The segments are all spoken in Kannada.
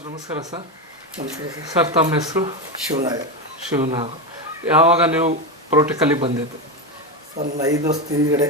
ಸರ್ ನಮಸ್ಕಾರ ಸರ್. ನಮಸ್ಕಾರ ಸರ್. ಸರ್ ತಮ್ಮ ಹೆಸರು? ಶಿವನಾಗ. ಶಿವನಾಗ. ಯಾವಾಗ ನೀವು ಪೊಲಿಟಿಕಲಿ ಬಂದಿದ್ದು? ಸರ್ 5 ವರ್ಷದ ಹಿಂದ್ಗಡೆ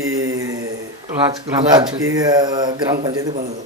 ಈ ರಾಜಕೀಯ ಗ್ರಾಮ ಪಂಚಾಯತಿ ಬಂದದ್ದು.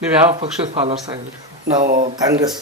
ನೀವು ಯಾವ ಪಕ್ಷದ ಫಾಲೋವರ್ಸ್ ಆಗಿದ್ರಿ ಸರ್? ನಾವು ಕಾಂಗ್ರೆಸ್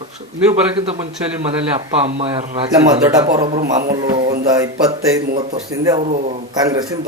ಪಕ್ಷ. ನೀವು ಬರೋಕ್ಕಿಂತ ಮುಂಚೆ ಮನೇಲಿ ಅಪ್ಪ ಅಮ್ಮ ಯಾರು ರಾಜ? ನಮ್ಮ ದೊಡ್ಡಪ್ಪ ಅವರೊಬ್ಬರು ಮಾಮೂಲು ಒಂದು 25-30 ವರ್ಷದಿಂದ ಅವರು ಕಾಂಗ್ರೆಸ್ಸಿನ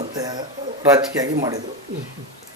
ರಾಜಕೀಯ ಮಾಡಿದರು.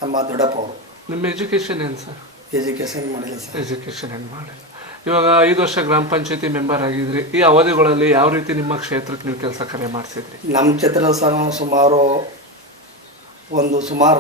ನಮ್ಮ ದೊಡ್ಡಪ್ಪ ಅವರು. ನಿಮ್ಮ ಎಜುಕೇಷನ್ ಏನು ಸರ್? ಎಜುಕೇಷನ್ ಮಾಡಿಲ್ಲ ಸರ್. ಎಜುಕೇಷನ್ ಏನು ಮಾಡಿಲ್ಲ. ಇವಾಗ 5 ವರ್ಷ ಗ್ರಾಮ ಪಂಚಾಯತಿ ಮೆಂಬರ್ ಆಗಿದ್ರಿ. ಈ ಅವಧಿಗಳಲ್ಲಿ ಯಾವ ರೀತಿ ನಿಮ್ಮ ಕ್ಷೇತ್ರಕ್ಕೆ ನೀವು ಕೆಲಸ ಕಾರ್ಯ ಮಾಡಿಸಿದ್ರಿ? ನಮ್ಮ ಕ್ಷೇತ್ರದ ಸರ್ ನಾನು ಸುಮಾರು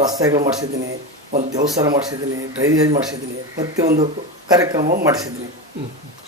ರಸ್ತೆಗಳು ಮಾಡಿಸಿದ್ದೀನಿ, ಒಂದು ದೇವಸ್ಥಾನ ಮಾಡಿಸಿದ್ದೀನಿ, ಡ್ರೈನೇಜ್ ಮಾಡಿಸಿದ್ದೀನಿ, ಪ್ರತಿಯೊಂದು ಕಾರ್ಯಕ್ರಮ ಮಾಡಿಸಿದ್ದೀನಿ.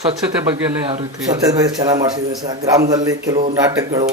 ಸ್ವಚ್ಛತೆ ಬಗ್ಗೆ ಎಲ್ಲ ಯಾವ ರೀತಿ? ಸ್ವಚ್ಛತೆ ಬಗ್ಗೆ ಚೆನ್ನಾಗಿ ಮಾಡಿಸಿದ್ದೀನಿ ಸರ್. ಗ್ರಾಮದಲ್ಲಿ ಕೆಲವು ನಾಟಕಗಳು,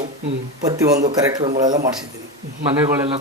ಪ್ರತಿಯೊಂದು ಕಾರ್ಯಕ್ರಮಗಳೆಲ್ಲ ಮಾಡಿಸಿದ್ದೀನಿ. ಮನೆಗಳೆಲ್ಲ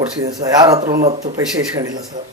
ಕೊಡಿಸಿದ್ದೀನಿ ಸರ್. ಯಾರ ಹತ್ರ 10 ಪೈಸೆ ಇಸ್ಕೊಂಡಿಲ್ಲ ಸರ್.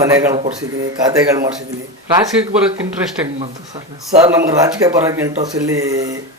ಮನೆಗಳು ಕೊಡಿಸಿದ್ದೀನಿ, ಖಾತೆಗಳು ಮಾಡಿಸಿದ್ದೀನಿ. ರಾಜಕೀಯಕ್ಕೆ ಬರೋಕ್ಕೆ ಇಂಟ್ರೆಸ್ಟ್ ಹೆಂಗೆ ಬಂತು ಸರ್? ಸರ್ ನಮ್ಗೆ ರಾಜಕೀಯ ಬರೋಕ್ಕೆ ಇಂಟ್ರೆಸ್ಟ್ ಇಲ್ಲಿ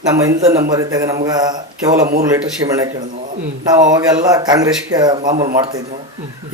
ನಮ್ಮ ಇಂದ ನಂಬರ್ ಇದ್ದಾಗ ನಮ್ಗೆ ಕೇವಲ 3 ಲೀಟರ್ ಸೀಮೆಣ್ಣೆ ಕೇಳಿದ್ವು. ನಾವು ಅವಾಗೆಲ್ಲ ಕಾಂಗ್ರೆಸ್ಗೆ ಮಾಮೂಲು ಮಾಡ್ತಾಯಿದ್ವು.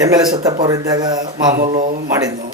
MLA ಸತ್ತಪ್ಪ ಅವರು ಇದ್ದಾಗ ಮಾಮೂಲು ಮಾಡಿದ್ವು.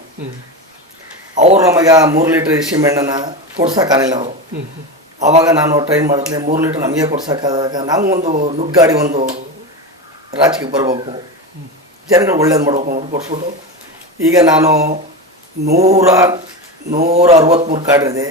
ಅವ್ರು ನಮಗೆ 3 ಲೀಟರ್ ಸೀಮೆಣ್ಣನ ಕೊಡ್ಸೋಕ್ಕಾಗಿಲ್ಲ ಅವರು. ಆವಾಗ ನಾನು ಟ್ರೈನ್ ಮಾಡಿದ್ದೆ 3 ಲೀಟರ್ ನಮಗೆ ಕೊಡ್ಸೋಕ್ಕಾದಾಗ ನಾವು ಒಂದು ನುಗ್ಗಾಡಿ ಒಂದು ರಾಜಕೀಯಕ್ಕೆ ಬರಬೇಕು, ಜನಗಳು ಒಳ್ಳೇದು ಮಾಡ್ಬೇಕು ಅಂತ ಕೊಡಿಸ್ಬಿಟ್ಟು ಈಗ ನಾನು 163 ಕಾರ್ಡ್ ಇದೆ.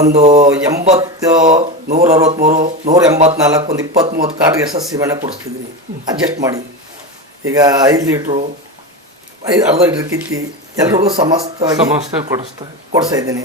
ಒಂದು 80, 163, 184, ಒಂದು 20-30 ಕಾರ್ಡ್ಗೆ ಸೀಮೆಣ್ಣೆ ಕೊಡಿಸ್ತಿದ್ದೀನಿ ಅಡ್ಜಸ್ಟ್ ಮಾಡಿ. ಈಗ 5 ಲೀಟ್ರು, ಅರ್ಧ ಲೀಟ್ರ್ ಕಿತ್ತಿ ಎಲ್ರಿಗೂ ಸಮಸ್ತ ಕೊಡಿಸ್ತಾ ಇದ್ದೀನಿ.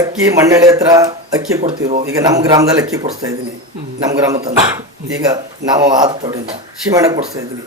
ಅಕ್ಕಿ ಮಣ್ಣೆಳೆ ಹತ್ರ ಅಕ್ಕಿ ಕೊಡ್ತಿರೋ, ಈಗ ನಮ್ಮ ಗ್ರಾಮದಲ್ಲಿ ಅಕ್ಕಿ ಕೊಡಿಸ್ತಾ ಇದ್ದೀನಿ. ನಮ್ಮ ಗ್ರಾಮ ತಂದು ಈಗ ನಾವು ಆದ ತೊಡಿಂದ ಸೀಮೆಣ್ಣೆ ಕೊಡಿಸ್ತಾ ಇದ್ದೀನಿ.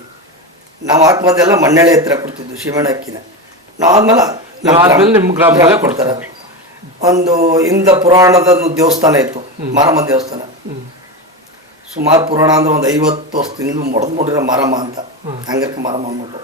ನಾವು ಹಾಕ್ಬೋದೆಲ್ಲ ಮಣ್ಣೆಳೆ ಹತ್ರ ಕೊಡ್ತಿದ್ವಿ ಸೀಮೆಣ್ಣೆ ಅಕ್ಕಿನ. ನಾವಾದ್ಮೇಲೆ ನಿಮ್ಮ ಗ್ರಾಮದಲ್ಲೇ ಕೊಡ್ತಾರೆ. ಒಂದು ಇಂದ ಪುರಾಣದ ದೇವಸ್ಥಾನ ಇತ್ತು, ಮಾರಮ್ಮ ದೇವಸ್ಥಾನ. ಸುಮಾರು ಪುರಾಣ ಅಂದ್ರೆ ಒಂದು 50 ವರ್ಷದಿಂದ ಮೊಡಿರೋ ಮಾರಮ್ಮ ಅಂತ, ಹಂಗಕ್ಕೆ ಮಾರಮ್ಮ ಅಂದ್ಬಿಟ್ಟು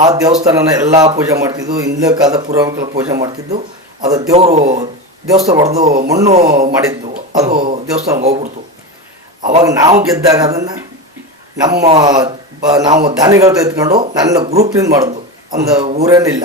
ಆ ದೇವಸ್ಥಾನನ ಎಲ್ಲ ಪೂಜೆ ಮಾಡ್ತಿದ್ದು. ಹಿಂದಿನ ಕಾಲದ ಪೂರ್ವಿಕರ ಪೂಜೆ ಮಾಡ್ತಿದ್ದು. ಅದು ದೇವಸ್ಥಾನ ಹೊಡೆದು ಮಣ್ಣು ಮಾಡಿದ್ದು, ಅದು ದೇವಸ್ಥಾನ ಹೋಗ್ಬಿಡ್ತು. ಅವಾಗ ನಾವು ಗೆದ್ದಾಗ ಅದನ್ನು ನಾವು ದಾನಿಗಳು ತೆಗೆದುಕೊಂಡು ನನ್ನ ಗ್ರೂಪ್ನಿಂದ ಮಾಡಿದ್ದು. ಒಂದು ಊರೇನಿಲ್ಲ,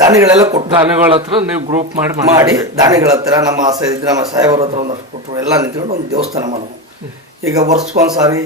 ದಾನಿಗಳೆಲ್ಲ ಕೊಟ್ಟು ದಾನಿಗಳ ಹತ್ರ ನೀವು ಗ್ರೂಪ್ ಮಾಡಿ ದಾನಿಗಳ ಹತ್ರ ನಮ್ಮ ಸಾಹೇಬರ ಹತ್ರ ಒಂದಷ್ಟು ಕೊಟ್ಟರು. ಎಲ್ಲ ನಿಂತ್ಕೊಂಡು ಒಂದು ದೇವಸ್ಥಾನ ಮಾಡೋದು. ಈಗ ವರ್ಷಕ್ಕೊಂದ್ಸಾರಿ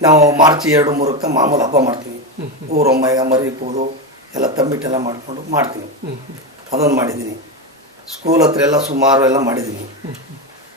ನಾವು ಮಾರ್ಚ್ 2-3 ಮಾಮೂಲು ಹಬ್ಬ ಮಾಡ್ತೀವಿ. ಊರೊಮ್ಮೆಗ ಮರಿ ಕೂದು ಎಲ್ಲ ತಂಬಿಟ್ಟೆಲ್ಲ ಮಾಡ್ತೀನಿ. ಅದೊಂದು ಮಾಡಿದ್ದೀನಿ. ಸ್ಕೂಲ್ ಹತ್ರ ಎಲ್ಲ ಸುಮಾರು ಎಲ್ಲ ಮಾಡಿದ್ದೀನಿ.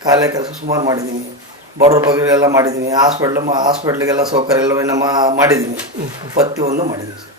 ಕಾಲೇ ಕೆಲಸ ಸುಮಾರು ಮಾಡಿದ್ದೀನಿ. ಬಡವ್ರ ಬಗ್ಗೆ ಎಲ್ಲ ಮಾಡಿದ್ದೀನಿ. ಹಾಸ್ಪಿಟ್ಲಿಗೆಲ್ಲ ಸೌಕರ್ಯ ಎಲ್ಲ ನಮ್ಮ ಮಾಡಿದ್ದೀನಿ. ಪ್ರತಿಯೊಂದು ಮಾಡಿದ್ದೀನಿ ಸರ್.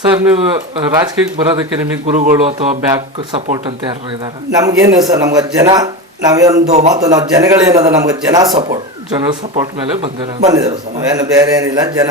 ಸರ್ ನೀವು ರಾಜಕೀಯಕ್ಕೆ ಬರೋದಕ್ಕೆ ನಿಮಗೆ ಗುರುಗಳು ಅಥವಾ ಬ್ಯಾಕ್ ಸಪೋರ್ಟ್ ಅಂತ ಯಾರು ಇದ್ದಾರೆ? ನಮ್ಗೇನು ಸರ್, ನಮ್ಗೆ ಜನ, ನಾವೇನೊಂದು ಮಾತು, ನಾವು ಜನಗಳೇನದ ನಮ್ಗೆ ಜನ ಸಪೋರ್ಟ್ ಮೇಲೆ ಬಂದಿದ್ದಾರೆ ಸರ್. ನಾವೇನು ಬೇರೆ ಏನಿಲ್ಲ. ಜನ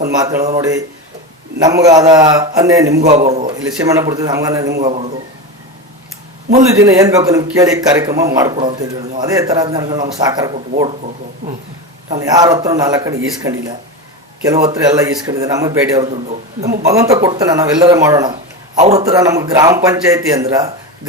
ಒಂದು ಮಾತು ಹೇಳೋದು ನೋಡಿ, ನಮ್ಗಾದ ಅನ್ನೇ ನಿಮ್ಗೂ ಆಗ್ಬಾರ್ದು, ಇಲ್ಲಿ ಸೀಮೆಣ್ಣೆ ಬಿಡ್ತೀವಿ ನಮ್ಗನ್ನೇ ನಿಮ್ಗೂ ಆಗ್ಬಾರ್ದು. ಮುಂದಿನ ದಿನ ಏನು ಬೇಕು ನಿಮ್ಗೆ ಕೇಳಿ ಕಾರ್ಯಕ್ರಮ ಮಾಡಿಕೊಡು ಅಂತ ಹೇಳಿದ್ರು. ಅದೇ ಥರ ಜನಗಳು ನಮ್ಗೆ ಸಹಕಾರ ಕೊಟ್ಟು ಓಟ್ ಕೊಟ್ಟು. ನಾನು ಯಾರ ಹತ್ರ 4 ಕಡೆ ಈಸ್ಕೊಂಡಿಲ್ಲ. ಕೆಲವು ಹತ್ರ ಎಲ್ಲ ಈಸ್ಕೊಂಡಿದ್ದೆ. ನಮಗೆ ಬೇಡಿಯವ್ರ ದುಡ್ಡು ನಮಗೆ ಭಗವಂತ ಕೊಡ್ತಾನೆ, ನಾವೆಲ್ಲರೂ ಮಾಡೋಣ. ಅವ್ರ ಹತ್ರ ನಮ್ಗೆ ಗ್ರಾಮ ಪಂಚಾಯತಿ ಅಂದ್ರೆ,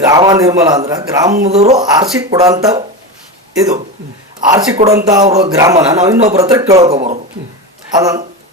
ಗ್ರಾಮ ನಿರ್ಮಲ ಅಂದ್ರೆ ಗ್ರಾಮದವರು ಆರಿಸಿ ಕೊಡೋಂಥ ಇದು, ಆರಿಸಿ ಕೊಡೋಂಥ ಅವ್ರ ಗ್ರಾಮನ ನಾವು ಇನ್ನೊಬ್ಬರ ಹತ್ರ ಕೇಳ್ಕೊಬಾರ್ದು.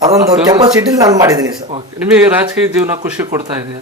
ಅದೊಂದು ಕೆಪಾಸಿಟಿಲಿ ನಾನು ಮಾಡಿದ್ದೀನಿ ಸರ್. ನಿಮಗೆ ರಾಜಕೀಯ ಜೀವನ ಖುಷಿ ಕೊಡ್ತಾ ಇದೆಯಾ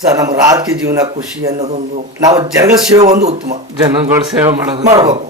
ಸರ್? ನಮ್ಮ ರಾಜಕೀಯ ಜೀವನ ಖುಷಿ ಅನ್ನೋದೊಂದು, ನಾವು ಜನಗಳ ಸೇವೆ ಒಂದು ಉತ್ತಮ, ಜನಗಳ ಸೇವೆ ಮಾಡಬೇಕು.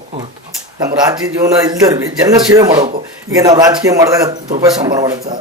ನಮ್ಮ ರಾಜಕೀಯ ಜೀವನ ಇಲ್ದಿರ್ವಿ ಜನಗಳ ಸೇವೆ ಮಾಡಬೇಕು. ಈಗ ನಾವು ರಾಜಕೀಯ ಮಾಡಿದಾಗ 10 ರೂಪಾಯಿ ಸಂಬಳ ಮಾಡೋದು ಸರ್.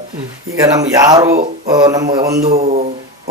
ಈಗ ನಮ್ಗೆ ಯಾರು ನಮ್ಗೆ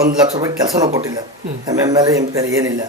1 ಲಕ್ಷ ರೂಪಾಯಿ ಕೆಲಸನೂ ಕೊಟ್ಟಿಲ್ಲ. ನಮ್ಮ MLA MP ಏನಿಲ್ಲ.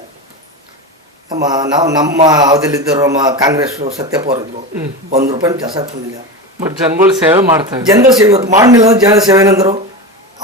ನಮ್ಮ ಅವಧಿಯಲ್ಲಿದ್ದರು ನಮ್ಮ ಕಾಂಗ್ರೆಸ್ ಸತ್ಯಪ್ಪ ಅವರು ಇದ್ರು, 1 ರೂಪಾಯಿ ಕೆಲಸ ಕೊಡಲಿಲ್ಲ. ಬಟ್ ಜನಗಳ ಸೇವೆ ಮಾಡ್ತಾರೆ. ಜನಗಳ ಸೇವೆ ಮಾಡಲಿಲ್ಲ. ಜನ ಸೇವೆ ಏನಂದ್ರು,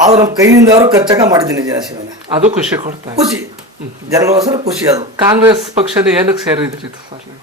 ಆದ್ರೂ ನಮ್ಮ ಕೈಯಿಂದ ಅವರು ಖರ್ಚಾಗ ಮಾಡಿದ್ದೀನಿ ಜನ ಸೇವೆನ. ಅದು ಖುಷಿ ಕೊಡ್ತಾರೆ. ಖುಷಿ, ಜನಗಳಿಗೋಸ್ಕರ ಖುಷಿ. ಅದು ಕಾಂಗ್ರೆಸ್ ಪಕ್ಷದ ಏನಕ್ಕೆ ಸೇರಿದ್ರಿ ಸರ್ ನೀವು?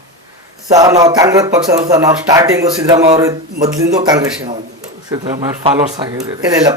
ಸರ್ ನಾವು ಕಾಂಗ್ರೆಸ್ ಪಕ್ಷ ಸರ್, ನಾವು ಸ್ಟಾರ್ಟಿಂಗು ಸಿದ್ದರಾಮಯ್ಯ ಅವರು ಮೊದಲಿಂದ ಕಾಂಗ್ರೆಸ್ ಸಿದ್ದರಾಮಯ್ಯ ಫಾಲೋವರ್ಸ್ ಆಗಿದ್ದೀರಿ? ಇಲ್ಲ,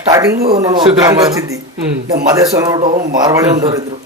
ಸ್ಟಾರ್ಟಿಂಗು ನಾನು ಕಾಂಗ್ರೆಸ್ ಇದ್ದಿ. ನಮ್ಮ ಮದೇಶ್ವರ ಮಾರ್ಬಳ್ಳಿ ಒಂದವ್ರು ಇದ್ರು,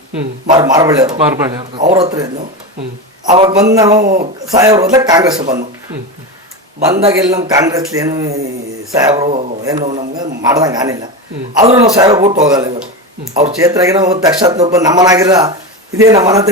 ಮಾರ್ಬಳ್ಳಿ ಅವರು, ಅವ್ರ ಹತ್ರ ಇದ್ನು. ಅವಾಗ ಬಂದು ನಾವು ಸಾಹೇಬ್ರ ಕಾಂಗ್ರೆಸ್ ಬಂದಾಗ ಇಲ್ಲಿ ನಮ್ಮ ಕಾಂಗ್ರೆಸ್ ಏನು ಸಾಹೇಬರು ಏನು ನಮ್ಗೆ ಮಾಡ್ದಂಗೆ ಆನಿಲ್ಲ. ಆದ್ರೂ ನಾವು ಸಾಹೇಬ್ರು ಬಿಟ್ಟು ಹೋಗಲ್ಲ. ಇವರು ಅವ್ರ ಕ್ಷೇತ್ರಗೆ ನಾವು ತಕ್ಷಣ ನಮ್ಮನಾಗಿರ ಇದೇ ನಮ್ಮನ ಅಂತ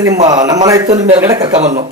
ನಮ್ಮನ ಇತ್ತು, ನಿಮ್ಮ ಮೇಲ್ಗಡೆ ಕರ್ಕೊಂಬನ್ನು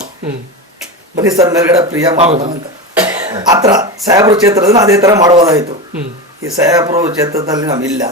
ಬನ್ನಿ ಸರ್ ಮೇಲ್ಗಡೆ ಪ್ರಿಯ ಮಾಡೋದು ಅಂತ. ಆ ಥರ ಸಾಹೇಬ್ರ ಕ್ಷೇತ್ರದಲ್ಲಿ ಅದೇ ಥರ ಮಾಡ್ಬೋದಾಯಿತು. ಈ ಸಾಹೇಬ್ರು ಕ್ಷೇತ್ರದಲ್ಲಿ ನಮ್ಮಿಲ್ಲ,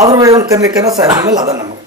ಆದ್ರೂ ಒಂದು ಕನ್ನಿಕನ ಸಾಹೇಬ್ರ ಮೇಲೆ ಅದ ನಮಗೆ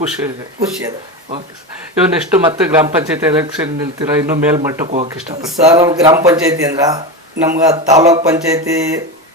ಖುಷಿ ಇದೆ. ಖುಷಿ ಅದ. Okay sir. ಇವಾಗ ನೆಕ್ಸ್ಟ್ ಮತ್ತೆ ಗ್ರಾಮ ಪಂಚಾಯತಿ ಎಲೆಕ್ಷನ್ ನಿಲ್ತೀರಾ, ಇನ್ನೂ ಮೇಲ್ಮಟ್ಟಕ್ಕೆ ಹೋಗಕ್ಕೆ ಇಷ್ಟಪಡ್ತೀರಾ? ಸರ್ ನಮ್ಮ ಗ್ರಾಮ ಪಂಚಾಯತಿ ಅಂದ್ರೆ ನಮ್ಗೆ ತಾಲೂಕ್ ಪಂಚಾಯತಿ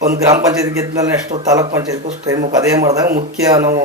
ಒಂದು ಗ್ರಾಮ ಪಂಚಾಯತಿ ಗೆದ್ಮೇಲೆ ನೆಕ್ಸ್ಟ್ ತಾಲೂಕ್ ಪಂಚಾಯತ್ಗೂ ಟೈಮ್ ಅದೇ ಮಾಡಿದಾಗ ಮುಖ್ಯ ನಾವು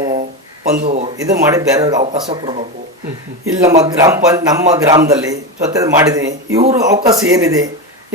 ಒಂದು ಇದು ಮಾಡಿ ಬೇರೆಯವ್ರಿಗೆ ಅವಕಾಶ ಕೊಡಬೇಕು. ಇಲ್ಲಿ ನಮ್ಮ ಗ್ರಾಮದಲ್ಲಿ ಜೊತೆ ಮಾಡಿದೀನಿ, ಇವರು ಅವಕಾಶ ಏನಿದೆ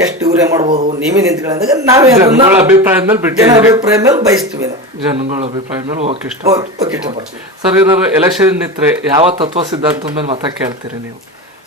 ಎಷ್ಟು ಇವರೇ ಮಾಡ್ಬೋದು, ನೀವೇ ನಿಂತ್ಕೊಂಡಾಗ ನಾವೇ ಜನಗಳ ಅಭಿಪ್ರಾಯದ ಮೇಲೆ ಬಿಟ್ಟು ಅಭಿಪ್ರಾಯ ಮೇಲೆ ಬಯಸ್ತೀವಿ ನಾವು. ಜನಗಳ ಅಭಿಪ್ರಾಯ ಮೇಲೆ ಹೋಗಕ್ಕೆ ಇಷ್ಟಪಡ್ತೀವಿ. ಸರ್, ಏನಾದ್ರು ಎಲೆಕ್ಷನ್ ನಿಂತ್ರೆ ಯಾವ ತತ್ವ ಸಿದ್ಧಾಂತದ ಮೇಲೆ ಮತ ಕೇಳ್ತೀರಿ ನೀವು?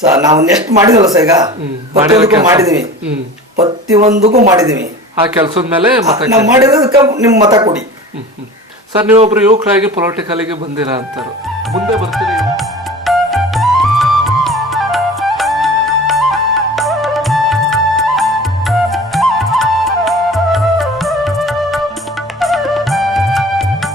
ಸರ್ ನಾವು ನೆಕ್ಸ್ಟ್ ಮಾಡಿದ್ವಲ್ಲ ಸರ್, ಈಗ ಪ್ರತಿಯೊಂದಕ್ಕೂ ಮಾಡಿದೀವಿ, ಪ್ರತಿಯೊಂದಕ್ಕೂ ಮಾಡಿದೀವಿ. ಆ ಕೆಲಸದ ಮೇಲೆ ಮತ ನಾವು ಮಾಡಿರೋದಕ್ಕೆ ನಿಮ್ಮ ಮತ ಕೊಡಿ. ಸರ್, ನೀವೊಬ್ರು ಯುವಕರಾಗಿ ಪೊಲಿಟಿಕಲಿಗೆ ಬಂದಿರಾ ಅಂತಾರು, ಮುಂದೆ ಬರ್ತೀರಿ?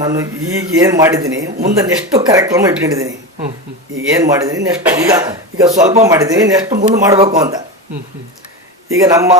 ನಾನು ಈಗ ಏನು ಮಾಡಿದ್ದೀನಿ, ಮುಂದೆ ನೆಕ್ಸ್ಟ್ ಕಾರ್ಯಕ್ರಮ ಇಟ್ಕೊಂಡಿದ್ದೀನಿ. ಈಗ ಏನು ಮಾಡಿದ್ದೀನಿ ನೆಕ್ಸ್ಟ್, ಈಗ ಸ್ವಲ್ಪ ಮಾಡಿದ್ದೀನಿ, ನೆಕ್ಸ್ಟ್ ಮುಂದೆ ಮಾಡಬೇಕು ಅಂತ. ಈಗ ನಮ್ಮ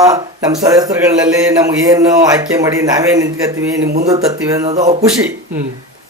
ಸದಸ್ಯರುಗಳಲ್ಲಿ ನಮ್ಗೆ ಏನು ಆಯ್ಕೆ ಮಾಡಿ ನಾವೇ ನಿಂತ್ಕೊತೀವಿ, ನಿಮ್ಮ ಮುಂದೆ ತತ್ತೀವಿ ಅನ್ನೋದು ಅವ್ರ ಖುಷಿ.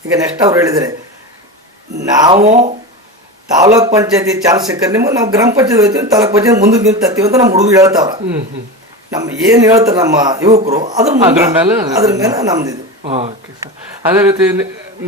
ಈಗ ನೆಕ್ಸ್ಟ್ ಅವ್ರು ಹೇಳಿದರೆ ನಾವು ತಾಲೂಕ್ ಪಂಚಾಯತಿ ಚಾನ್ಸ್ ಸಿಕ್ಕರೆ ನಿಮ್ಗೆ ನಾವು ಗ್ರಾಮ ಪಂಚಾಯತ್ ಹೋಗ್ತೀವಿ, ತಾಲೂಕ್ ಪಂಚಾಯತ್ ಮುಂದೆ ನೀವು ತತ್ತೀವಿ ಅಂತ ನಮ್ಮ ಹುಡುಗರು ಹೇಳ್ತಾವ್ರ. ನಮ್ಮ ಏನು ಹೇಳ್ತಾರೆ ನಮ್ಮ ಯುವಕರು ಅದ್ರ ಮೇಲೆ ನಮ್ದಿದು. Okay sir. ಅದೇ ರೀತಿ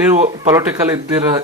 ನೀವು ಪೊಲಿಟಿಕಲ್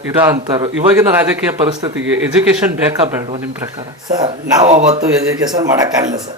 ಇರಾ ಅಂತಾರ, ಇವಾಗಿನ ರಾಜಕೀಯ ಪರಿಸ್ಥಿತಿಗೆ ಎಜುಕೇಶನ್ ಬೇಕಾ ಬೇಡವಾ ನಿಮ್ಮ ಪ್ರಕಾರ? ಸರ್ ನಾವು ಅವತ್ತು ಎಜುಕೇಶನ್ ಮಾಡೋಕ್ಕಾಗಲಿಲ್ಲ ಸರ್.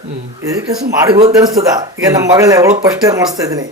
ಎಜುಕೇಶನ್ ಮಾಡಿ ಹೋದ್ ಅನಿಸ್ತದ. ಈಗ ನಮ್ಮ ಮಗಳನ್ನ ಯಾವಳು ಫಸ್ಟ್ ಇಯರ್ ಮಾಡಿಸ್ತಾ ಇದ್ದೀನಿ.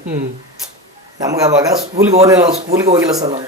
ನಮ್ಗೆ ಅವಾಗ ಸ್ಕೂಲ್ಗೆ ಹೋಗಿಲ್ಲ ಸರ್ ನಾವು.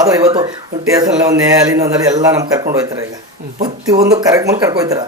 ಆದ್ರೆ ಇವತ್ತು ಟೇಷನ್ ಒಂದು ನ್ಯಾಯಾಲಯ ಇನ್ನೊಂದಲ್ಲಿ ಎಲ್ಲ ನಮ್ಗೆ ಕರ್ಕೊಂಡು ಹೋಗ್ತಾರೆ. ಈಗ ಪ್ರತಿಯೊಂದು ಕಾರ್ಯಕ್ರಮ ಕರ್ಕೊಂಡು ಹೋಗ್ತಾರೆ.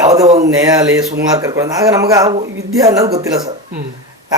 ಯಾವುದೇ ಒಂದು ನ್ಯಾಯಾಲಯ ಸುಮಾರು ಕರ್ಕೊಂಡು, ಆಗ ನಮ್ಗೆ ವಿದ್ಯೆ ಅನ್ನೋದು ಗೊತ್ತಿಲ್ಲ ಸರ್.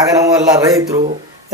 ಆಗ ನಾವು ಎಲ್ಲ ರೈತರು,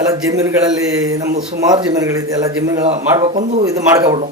ಎಲ್ಲ ಜಮೀನುಗಳಲ್ಲಿ ನಮ್ಮ ಸುಮಾರು ಜಮೀನುಗಳಿದೆ, ಎಲ್ಲ ಜಮೀನುಗಳ ಮಾಡ್ಬೇಕಂದು ಇದು ಮಾಡ್ಕೊಬಿಟ್ಟು.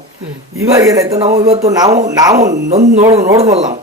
ಇವಾಗ ಏನಾಯ್ತು, ಇವತ್ತು ನಾವು ನೋಡಿದ್ವಲ್ಲ ನಾವು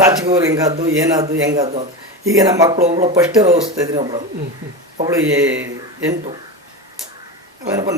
ರಾಜಕೀಯವ್ರು ಹೆಂಗಾದ್ದು ಏನಾದ್ದು ಹೆಂಗಾದ್ದು ಅಂತ. ಈಗ ನಮ್ಮ ಮಕ್ಕಳು ಒಬ್ಳು ಫಸ್ಟ್ ಇಯರ್ ಓದಿಸ್ತಾ ಇದ್ದೀನಿ, ಒಬ್ಳು 8. ಅವೇನಪ್ಪ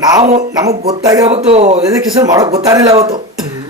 ನಮಗೆ ಗೊತ್ತಾಗಿರೋವತ್ತು ಎಜುಕೇಶನ್ ಮಾಡೋಕೆ ಗೊತ್ತಾಗಿಲ್ಲ ಅವತ್ತು.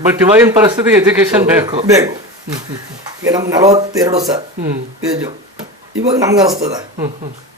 ಬಟ್ ಇವಾಗಿನ ಪರಿಸ್ಥಿತಿ ಎಜುಕೇಶನ್ ಬೇಕು. ಈಗ ನಮ್ಗೆ 42 ಸರ್ ಏಜು. ಇವಾಗ ನಮ್ಗೆ ಅನಿಸ್ತದ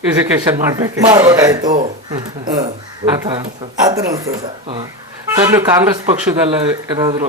ಎಜುಕೇಶನ್ ಮಾಡ್ಬೇಕಾಯ್ತು ಆ ಥರ ಅನಿಸ್ತದೆ ಸರ್. ಸರ್, ನೀವು ಕಾಂಗ್ರೆಸ್ ಪಕ್ಷದಲ್ಲಿ ಏನಾದರೂ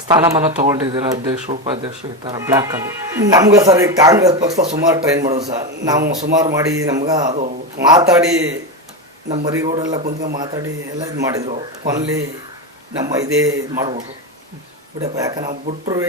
ಸ್ಥಾನಮಾನ ತಗೊಂಡಿದ್ದೀರಾ, ಅಧ್ಯಕ್ಷರು ಉಪಾಧ್ಯಕ್ಷರು ಈ ಥರ ಬ್ಲಾಕ್ ಅಲ್ಲಿ? ನಮ್ಗೆ ಸರ್ ಈ ಕಾಂಗ್ರೆಸ್ ಪಕ್ಷ ಸುಮಾರು ಟ್ರೈನ್ ಮಾಡೋದು ಸರ್. ನಾವು ಸುಮಾರು ಮಾಡಿ ನಮ್ಗೆ ಅದು ಮಾತಾಡಿ ನಮ್ಮ ಮರಿಗೌಡರೆಲ್ಲ ಕುಂತ್ಕೊಂಡು ಮಾತಾಡಿ ಎಲ್ಲ ಇದು ಮಾಡಿದ್ರು. ಕೊನೆಯಲ್ಲಿ ನಮ್ಮ ಇದೇ ಮಾಡ್ಬೋದು ಬಿಡಪ್ಪ, ಯಾಕೆ ನಾವು ಬಿಟ್ರು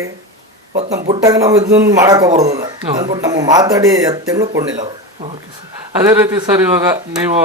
ಮತ್ತು ನಮ್ಮ ಬಿಟ್ಟಾಗ ನಾವು ಇದನ್ನ ಮಾಡೋಕೆ ಬರೋದಿಲ್ಲ ಅಂದ್ಬಿಟ್ಟು ನಮಗೆ ಮಾತಾಡಿ 10 ತಿಂಗಳು ಕೊಡಲಿಲ್ಲ ಅವರು. Okay sir. ಅದೇ ರೀತಿ ಸರ್, ಇವಾಗ ನೀವು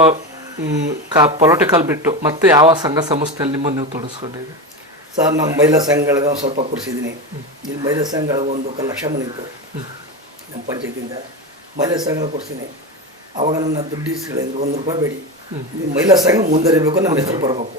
ಪೊಲಿಟಿಕಲ್ ಬಿಟ್ಟು ಮತ್ತೆ ಯಾವ ಸಂಘ ಸಂಸ್ಥೆಯಲ್ಲಿ ನಿಮ್ಮನ್ನು ನೀವು ತೊಡಗಿಸ್ಕೊಂಡಿದ್ದೀರಿ? ಸರ್ ನಮ್ಮ ಮಹಿಳಾ ಸಂಘಗಳಿಗೆ ಒಂದು ಸ್ವಲ್ಪ ಕೊಡಿಸಿದ್ದೀನಿ. ಇಲ್ಲಿ ಮಹಿಳಾ ಸಂಘಗಳಿಗೆ 1 ಲಕ್ಷ ಮನೆ ಇತ್ತು ನಮ್ಮ ಪಂಚಾಯತಿಯಿಂದ. ಮಹಿಳಾ ಸಂಘ ಕೊಡಿಸ್ತೀನಿ. ಅವಾಗ ನನ್ನ ದುಡ್ಡು ಇಸ್ಗಳಿದ್ರು, 1 ರೂಪಾಯಿ ಬೇಡಿ, ಮಹಿಳಾ ಸಂಘ ಮುಂದರಿಬೇಕು, ನಮ್ಮ ಹೆಸರು ಬರಬೇಕು.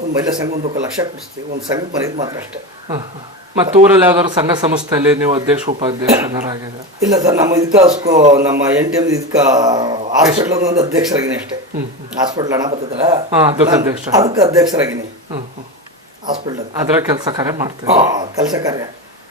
ಒಂದು ಮಹಿಳಾ ಸಂಘ 1 ಲಕ್ಷ ಕೊಡಿಸ್ತೀವಿ. ಒಂದು ಸಂಘಕ್ಕೆ ಮನೆಗೆ ಮಾತ್ರ ಅಷ್ಟೇ. ಮತ್ತು ಊರಲ್ಲಿ ಯಾವ್ದಾದ್ರು ಸಂಘ ಸಂಸ್ಥೆಯಲ್ಲಿ ನೀವು ಅಧ್ಯಕ್ಷ ಉಪಾಧ್ಯಕ್ಷರಾಗಿದ್ದೀರಾ? ಇಲ್ಲ ಸರ್, ನಮ್ಮ ನಮ್ಮ NTM ಇದಕ್ಕೆ ಹಾಸ್ಪಿಟಲ್ ಒಂದು ಅಧ್ಯಕ್ಷರಾಗಿನಿ ಅಷ್ಟೇ. ಹಾಸ್ಪಿಟಲ್ ಹಣ ಬರ್ತದಲ್ಲ, ಅದಕ್ಕೆ ಅಧ್ಯಕ್ಷರಾಗಿನಿ. ಹಾಸ್ಪಿಟಲ್ ಅದರ ಕೆಲಸ ಕಾರ್ಯ ಮಾಡ್ತೀನಿ. ಕೆಲಸ ಕಾರ್ಯ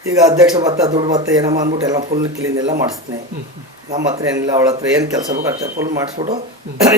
ಈಗ ಅಧ್ಯಕ್ಷ ಭತ್ತ ದುಡ್ಡು ಭತ್ತ ಏನಮ್ಮ ಅಂದ್ಬಿಟ್ಟು ಎಲ್ಲ ಫುಲ್ ಕ್ಲೀನ್ ಎಲ್ಲ ಮಾಡಿಸ್ತೀನಿ. ನಮ್ಮ ಹತ್ರ ಏನಿಲ್ಲ, ಅವಳ ಹತ್ರ ಏನು ಕೆಲಸ ಬೇಕು ಅಷ್ಟೇ ಫುಲ್ ಮಾಡಿಸ್ಬಿಟ್ಟು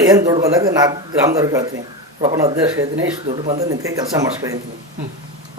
ಏನು ದುಡ್ಡು ಬಂದಾಗ 4 ಗ್ರಾಮದವ್ರಿಗೆ ಹೇಳ್ತೀನಿ, ಪ್ರಪಂಚ ಅಧ್ಯಕ್ಷ ಇದ್ದೀನಿ, ಇಷ್ಟು ದುಡ್ಡು ಬಂದಾಗ ನಿಂಗೆ ಕೆಲಸ ಮಾಡಿಸ್ಕೊಳ್ತೀನಿ.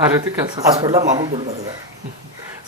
ಆ ರೀತಿ ಕೆಲಸ ಹಾಸ್ಪಿಟ್ಲ ಮಾಮೂಲು ದುಡ್ಡು ಬರ್ತದೆ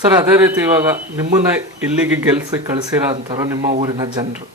ಸರ್. ಅದೇ ರೀತಿ ಇವಾಗ ನಿಮ್ಮನ್ನ ಇಲ್ಲಿಗೆ ಗೆಲ್ಸಿ ಕಳಿಸಿರೋ ಅಂತಾರೋ ನಿಮ್ಮ ಊರಿನ ಜನರು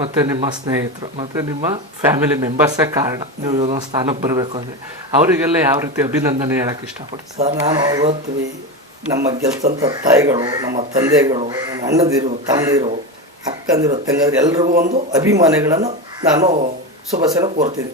ಮತ್ತು ನಿಮ್ಮ ಸ್ನೇಹಿತರು ಮತ್ತು ನಿಮ್ಮ ಫ್ಯಾಮಿಲಿ ಮೆಂಬರ್ಸೇ ಕಾರಣ ನೀವು ಇದೊಂದು ಸ್ಥಾನಕ್ಕೆ ಬರಬೇಕು ಅಂದರೆ ಅವರಿಗೆಲ್ಲ ಯಾವ ರೀತಿ ಅಭಿನಂದನೆ ಹೇಳಕ್ಕೆ ಇಷ್ಟಪಡ್ತೀನಿ ಸರ್? ನಾನು ಇವತ್ತು ನಮ್ಮ ಗೆಲ್ಸಂಥ ತಾಯಿಗಳು, ನಮ್ಮ ತಂದೆಗಳು, ನನ್ನ ಅಣ್ಣದಿರು, ತಮ್ಮದಿರು, ಅಕ್ಕಂದಿರು, ತಂಗದಿರು ಎಲ್ರಿಗೂ ಒಂದು ಅಭಿಮಾನಿಗಳನ್ನು ನಾನು ಶುಭಾಶಯನ ಕೋರ್ತೀನಿ.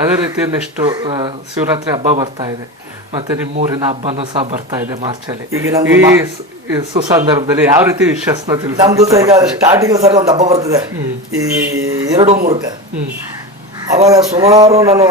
ಅದೇ ರೀತಿ ನೆಕ್ಸ್ಟ್ ಶಿವರಾತ್ರಿ ಹಬ್ಬ ಬರ್ತಾ ಇದೆ, ಮತ್ತೆ ನಿಮ್ಮೂರಿನ ಹಬ್ಬನೂ ಸಹ ಬರ್ತಾ ಇದೆ ಮಾರ್ಚಲ್ಲಿ. ಈ ಸುಸಂದರ್ಭದಲ್ಲಿ ಯಾವ ರೀತಿ ವಿಶ್ವಾಸನ ತಿಳಿಸಿ? ನಮ್ದು ಸಹ ಈಗ ಸ್ಟಾರ್ಟಿಂಗ್ ಸರ್ ಒಂದು ಹಬ್ಬ ಬರ್ತದೆ ಈ 2-3ಕ್ಕೆ. ಅವಾಗ ಸುಮಾರು ನಾನು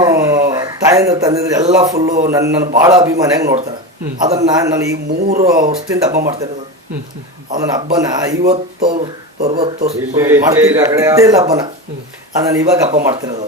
ತಾಯಿಂದ ತಂದಿದ್ರೆ ಎಲ್ಲ ಫುಲ್ಲು ನನ್ನ ಭಾಳ ಅಭಿಮಾನಿಯಾಗಿ ನೋಡ್ತಾರೆ. ಅದನ್ನ ನಾನು ಈ 3 ವರ್ಷದಿಂದ ಹಬ್ಬ ಮಾಡ್ತಾ ಇರೋದು. ಅದನ್ನ ಹಬ್ಬನ 50-60 ವರ್ಷ ಮಾಡ್ತಿಲ್ಲ ಹಬ್ಬನ. ಅದನ್ನ ಇವಾಗ ಹಬ್ಬ ಮಾಡ್ತಿರೋದು.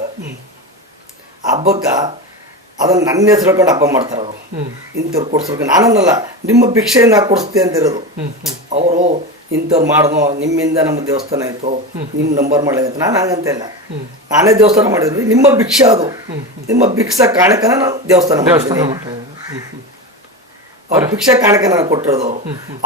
ಹಬ್ಬಕ್ಕೆ ಅದನ್ನ ನನ್ನ ಹೆಸರು ಹೇಳ್ಕೊಂಡು ಹಬ್ಬ ಮಾಡ್ತಾರೆ ಅವರು. ಇಂಥವ್ರು ಕೊಡ್ಸ್ಬೇಕು ನಾನನ್ನಲ್ಲ, ನಿಮ್ಮ ಭಿಕ್ಷೆಯನ್ನು ಕೊಡಿಸ್ತೀನಿ ಅಂತಿರೋದು. ಅವರು ಇಂಥವ್ರು ಮಾಡಿದ್ನೋ, ನಿಮ್ಮಿಂದ ನಮ್ಮ ದೇವಸ್ಥಾನ ಆಯಿತು, ನಿಮ್ಮ ನಂಬರ್ ಮಾಡ್ಲಿಕ್ಕೆ ನಾನು ಹಾಗಂತ ಇಲ್ಲ. ನಾನೇ ದೇವಸ್ಥಾನ ಮಾಡಿದ್ವಿ, ನಿಮ್ಮ ಭಿಕ್ಷೆ ಅದು. ನಿಮ್ಮ ಭಿಕ್ಷಾ ಕಾಣಿಕನ ನಾನು ದೇವಸ್ಥಾನ ಮಾಡ್ತೀನಿ. ಅವ್ರ ಭಿಕ್ಷಾ ಕಾಣಿಕೆ ನಾನು ಕೊಟ್ಟಿರೋದು.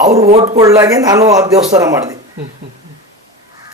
ಅವರು ಓಟ್ ಕೊಡ್ಲಾಗೆ ನಾನು ಆ ದೇವಸ್ಥಾನ ಮಾಡಿದೆ.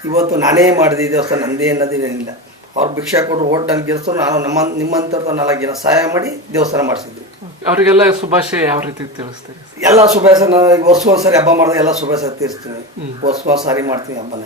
ಇವತ್ತು ನಾನೇ ಮಾಡಿದೆ ಈ ದೇವಸ್ಥಾನ, ನಂದೇ ಅನ್ನೋದೇನಿಲ್ಲ. ಅವ್ರು ಭಿಕ್ಷಾ ಕೊಟ್ಟರು ಓಟ್ ನನಗೆ ಗೆಲ್ಸು, ನಾನು ನಿಮ್ಮಂಥವ್ರ 4 ಜನ ಸಹಾಯ ಮಾಡಿ ದೇವಸ್ಥಾನ ಮಾಡಿಸಿದ್ವಿ. ಅವರಿಗೆಲ್ಲ ಶುಭಾಶಯ ಯಾವ ರೀತಿ ತಿಳಿಸ್ತೀರಿ? ಎಲ್ಲ ಶುಭಾಶಯ ನಾವು ವರ್ಷಕ್ಕೊಂದ್ಸರಿ ಹಬ್ಬ ಮಾಡಿದಾಗ ಎಲ್ಲ ಶುಭಾಶಯ ತೀರಿಸ್ತೀನಿ. ವರ್ಷಕ್ಕೊಂದ್ಸರಿ ಮಾಡ್ತೀನಿ ಹಬ್ಬನ.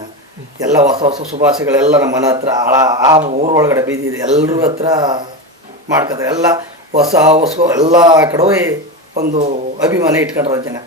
ಎಲ್ಲ ಹೊಸ ಶುಭಾಶಯಗಳೆಲ್ಲ ನಮ್ಮ ಮನೆ ಹತ್ರ ಆ ಊರೊಳಗಡೆ ಬೀದಿ ಇದೆ, ಎಲ್ಲರ ಹತ್ರ ಮಾಡ್ಕೊತಾರೆ. ಎಲ್ಲ ಹೊಸ ಎಲ್ಲ ಕಡೆ ಒಂದು ಅಭಿಮಾನ ಇಟ್ಕೊಂಡ್ರ ಜನ.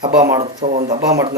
ಹಬ್ಬ ಮಾಡುತ್ತೋ ಒಂದು ಹಬ್ಬ ಮಾಡಿ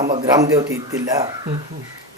ನಮ್ಮ ಗ್ರಾಮ ದೇವತೆ ಇತ್ತಿಲ್ಲ,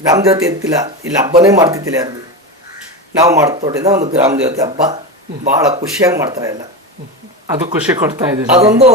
ಗ್ರಾಮ ದೇವತೆ ಇತ್ತಿಲ್ಲ, ಇಲ್ಲಿ ಹಬ್ಬನೇ ಮಾಡ್ತಿತ್ತಿಲ್ಲ ಯಾರು. ನಾವು ಮಾಡ್ತೋಟಿಂದ ಒಂದು ಗ್ರಾಮ ದೇವತೆ ಹಬ್ಬ ಭಾಳ ಖುಷಿಯಾಗಿ ಮಾಡ್ತಾರೆ ಎಲ್ಲ. ಅದು ಖುಷಿ ಕೊಡ್ತಾ ಇದೆ, ಅದೊಂದು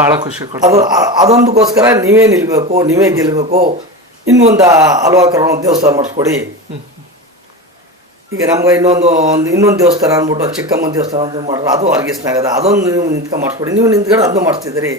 ಭಾಳ ಖುಷಿ ಕೊಡ್ತಾರೆ. ಅದೊಂದಕ್ಕೋಸ್ಕರ ನೀವೇ ನಿಲ್ಬೇಕು, ನೀವೇ ಗೆಲ್ಲಬೇಕು, ಇನ್ನೊಂದು ಹಲವಾರು ದೇವಸ್ಥಾನ ಮಾಡಿಸ್ಕೊಡಿ. ಈಗ ನಮ್ಗೆ ಇನ್ನೊಂದು ದೇವಸ್ಥಾನ ಅಂದ್ಬಿಟ್ಟು ಚಿಕ್ಕಮ್ಮನ ದೇವಸ್ಥಾನ ಅಂತ ಮಾಡ್ರೆ ಅದು ಅರ್ಗಿಸ್ನಾಗದ, ಅದೊಂದು ನೀವು ನಿಂತ್ಕೊಂಡು ಮಾಡಿಸ್ಕೊಡಿ. ನೀವು ನಿಂತ್ಕೊಂಡು ಅದನ್ನು ಮಾಡಿಸ್ತಿದ್ದೀರಿ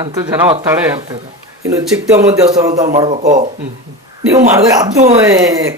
ಅಂತ ಜನ ಒತ್ತಡ ಇರ್ತದೆ. ಇನ್ನು ಚಿಕ್ಕಮ್ಮನ ದೇವಸ್ಥಾನ ಅಂತ ಮಾಡ್ಬೇಕು, ನೀವು ಮಾಡಿದಾಗ ಅದನ್ನು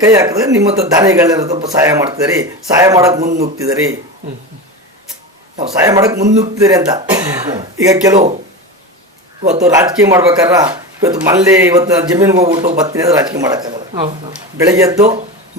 ಕೈ ಹಾಕಿದ್ರೆ ನಿಮ್ಮಂಥ ದಾನಿಗಳಿರೋ ಸಹಾಯ ಮಾಡ್ತಿದ್ದೀರಿ, ಸಹಾಯ ಮಾಡಕ್ಕೆ ಮುಂದೆ ನುಗ್ತಿದ್ದೀರಿ. ನಾವು ಸಹಾಯ ಮಾಡಕ್ಕೆ ಮುಂದೆ ನುಗ್ತಿದ್ದೀರಿ ಅಂತ. ಈಗ ಕೆಲವು ಇವತ್ತು ರಾಜಕೀಯ ಮಾಡ್ಬೇಕಾದ್ರೆ ಇವತ್ತು ಜಮೀನಿಗೆ ಹೋಗ್ಬಿಟ್ಟು ಬರ್ತೀನಿ ಅಂದ್ರೆ ರಾಜಕೀಯ ಮಾಡೋಕ್ಕಾಗಲ್ಲ. ಬೆಳಗ್ಗೆ ಎದ್ದು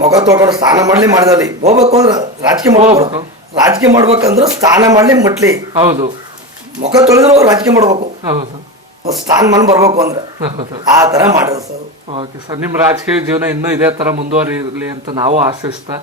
ಮುಖ ತೊಗೊಂಡು ಸ್ನಾನ ಮಾಡ್ಲಿ ಮಾಡಿದಲ್ಲಿ ಹೋಗ್ಬೇಕು ಅಂದ್ರೆ ರಾಜಕೀಯ ಮಾಡ್ಬೇಕು. ರಾಜಕೀಯ ಮಾಡ್ಬೇಕಂದ್ರೆ ಸ್ನಾನ ಮಾಡ್ಲಿ ಮಟ್ಲಿ, ಹೌದು, ಮುಖ ತೊಳೆದ್ರು ರಾಜಕೀಯ ಮಾಡ್ಬೇಕು, ಸ್ಥಾನ ಮನ್ ಬರ್ಬೇಕು ಅಂದ್ರೆ ಆ ತರ ಮಾಡಿದ್ರು ಸರ್. ಓಕೆ ಸರ್, ನಿಮ್ಮ ರಾಜಕೀಯ ಜೀವನ ಇನ್ನೂ ಇದೇ ತರ ಮುಂದುವರಿಯಲಿ ಅಂತ ನಾವು ಆಶಿಸ್ತಾ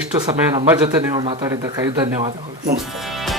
ಇಷ್ಟು ಸಮಯ ನಮ್ಮ ಜೊತೆ ನೀವು ಮಾತಾಡಿದ್ದಕ್ಕಾಗಿ ಧನ್ಯವಾದಗಳು. ನಮಸ್ಕಾರ.